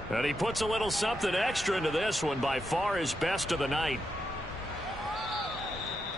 And he puts a little something extra into this one, by far his best of the night.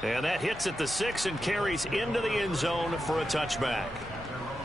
And that hits at the 6 and carries into the end zone for a touchback.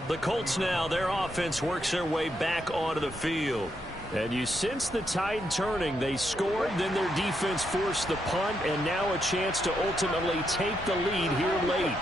The Colts now, their offense works their way back onto the field. And you sense the tide turning. They scored, then their defense forced the punt, and now a chance to ultimately take the lead here late.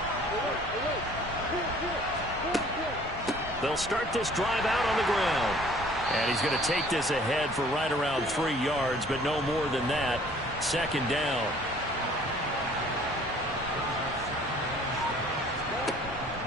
They'll start this drive out on the ground. And he's going to take this ahead for right around 3 yards, but no more than that. 2nd down.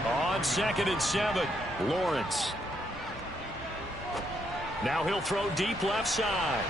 On 2nd and 7, Lawrence. Now he'll throw deep left side.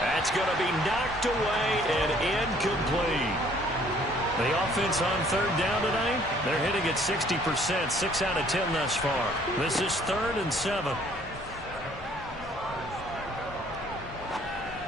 That's going to be knocked away and incomplete. The offense on 3rd down tonight, they're hitting at 60%, 6 out of 10 thus far. This is 3rd and 7.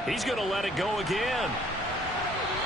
He's going to let it go again.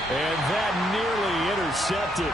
And that nearly intercepted.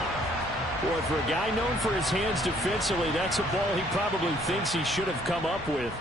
Boy, for a guy known for his hands defensively, that's a ball he probably thinks he should have come up with.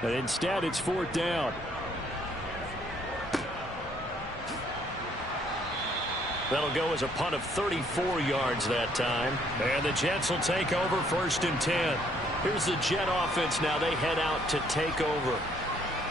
But instead, it's 4th down. That'll go as a punt of 34 yards that time. And the Jets will take over 1st and 10. Here's the Jet offense now. They head out to take over.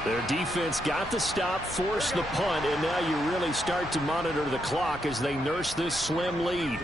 Their defense got the stop, forced the punt, and now you really start to monitor the clock as they nurse this slim lead.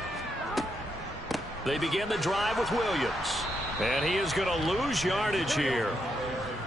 They begin the drive with Williams. And he is going to lose yardage here.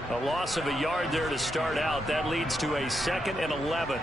A loss of a yard there to start out. That leads to a 2nd and 11.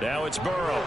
Now it's Burrow.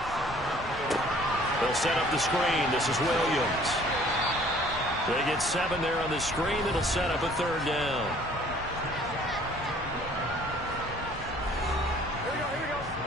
They'll set up the screen. This is Williams. They get 7 there on the screen. It'll set up a 3rd down.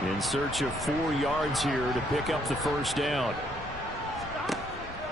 In search of 4 yards here to pick up the 1st down.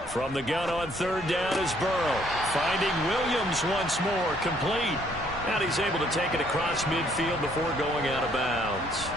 From the gun on 3rd down is Burrow. Finding Williams once more. Complete. And he's able to take it across midfield before going out of bounds.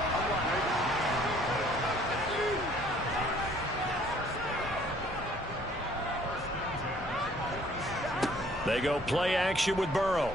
They go play action with Burrow.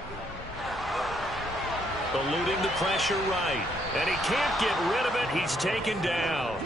Eluding the pressure right. And he can't get rid of it. He's taken down.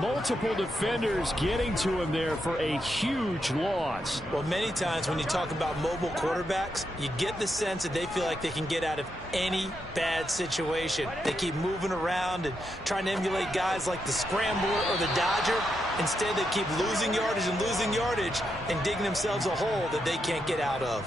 Multiple defenders getting to him there for a huge loss. Well, many times when you talk about mobile quarterbacks, you get the sense that they feel like they can get out of any bad situation. They keep moving around and trying to emulate guys like the Scrambler or the Dodger. Instead, they keep losing yardage and digging themselves a hole that they can't get out of.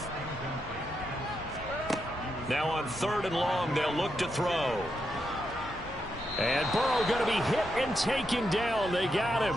Now on 3rd and long, they'll look to throw. And Burrow going to be hit and taken down. They got him.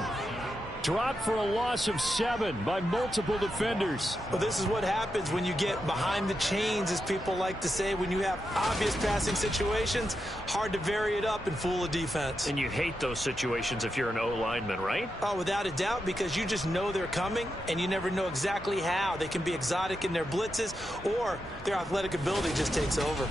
Dropped for a loss of 7 by multiple defenders. Well, this is what happens when you get behind the chains, as people like to say. When you have obvious passing situations, hard to vary it up and fool a defense. And you hate those situations if you're an O-lineman, right? Oh, without a doubt, because you just know they're coming, and you never know exactly how. They can be exotic in their blitzes, or their athletic ability just takes over.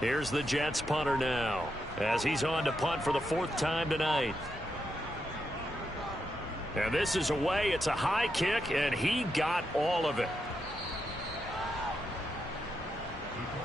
Here's the Jets punter now, as he's on to punt for the 4th time tonight. And this is away. It's a high kick, and he got all of it.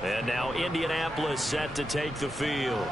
And now Indianapolis set to take the field.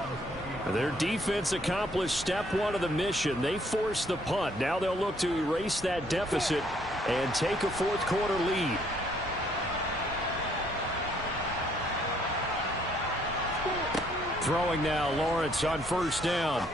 Their defense accomplished step 1 of the mission. They forced the punt. Now they'll look to erase that deficit and take a 4th quarter lead. Throwing now, Lawrence on 1st down.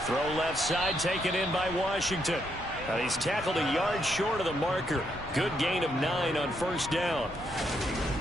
Throw left side, taken in by Washington. And he's tackled a yard short of the marker. Good gain of 9 on 1st down.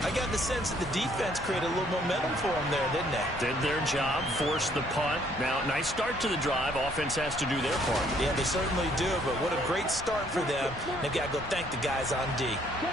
I got the sense that the defense created a little momentum for them there, didn't they? Did their job, forced the punt. Now, nice start to the drive. Offense has to do their part. Yeah, they certainly do, but what a great start for them. They've got to go thank the guys on D.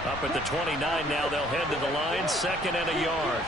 Up at the 29 now, they'll head to the line, 2nd and a yard.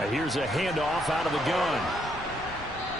And here's a handoff out of the gun.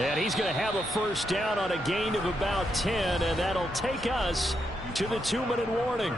And he's going to have a 1st down on a gain of about 10, and that'll take us to the 2-minute warning.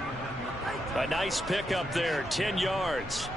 A nice pickup there, 10 yards.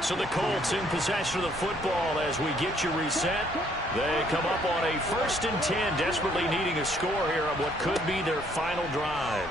So the Colts in possession of the football as we get you reset. They come up on a 1st and 10, desperately needing a score here on what could be their final drive.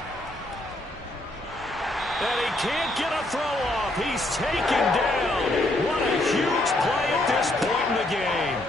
And he can't get a throw off. He's taken down. What a huge play at this point in the game.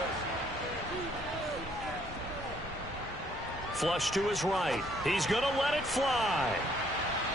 Flush to his right. He's going to let it fly.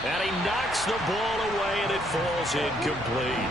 And he knocks the ball away, and it falls incomplete.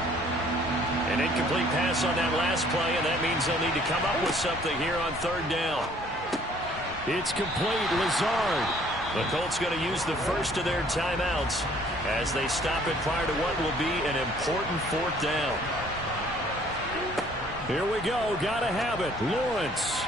An incomplete pass on that last play, and that means they'll need to come up with something here on 3rd down. It's complete. Lazard. The Colts going to use the first of their timeouts as they stop it prior to what will be an important 4th down. Here we go. Got to have it. Lawrence.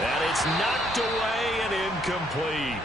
And it's knocked away and incomplete.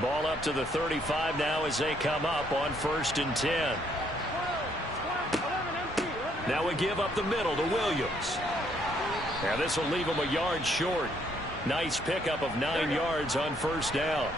Ball up to the 35 now as they come up on 1st and 10. Now we give up the middle to Williams. Now this will leave him a yard short. Nice pickup of 9 yards on 1st down.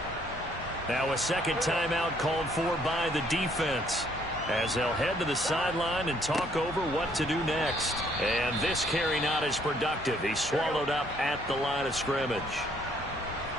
Now a 2nd timeout called for by the defense as they'll head to the sideline and talk over what to do next. And this carry not as productive. He's swallowed up at the line of scrimmage.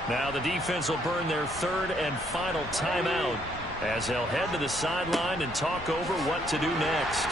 Now the defense will burn their 3rd and final timeout as they'll head to the sideline and talk over what to do next.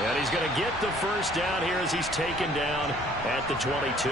And he's going to get the 1st down here as he's taken down at the 22.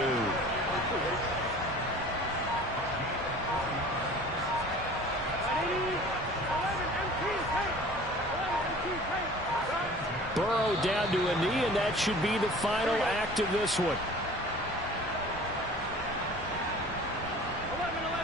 Burrow down to a knee, and that should be the final act of this one. 11, 11,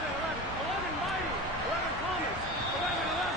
Mighty, 11, Thomas, 11.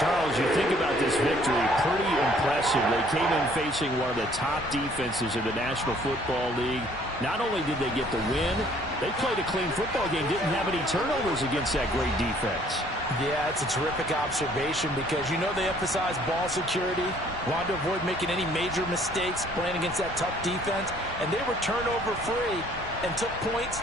Charles, you think about this victory, pretty impressive. They came in facing one of the top defenses in the National Football League. Not only did they get the win, they played a clean football game, didn't have any turnovers against that great defense. Yeah, it's a terrific observation because you know they emphasize ball security, wanted to avoid making any major mistakes playing against that tough defense, and they were turnover-free and took points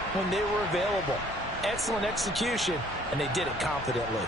when they were available. Excellent execution, and they did it confidently.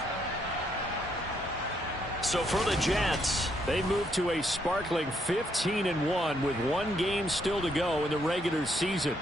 So for the Jets, they move to a sparkling 15-1 with 1 game still to go in the regular season.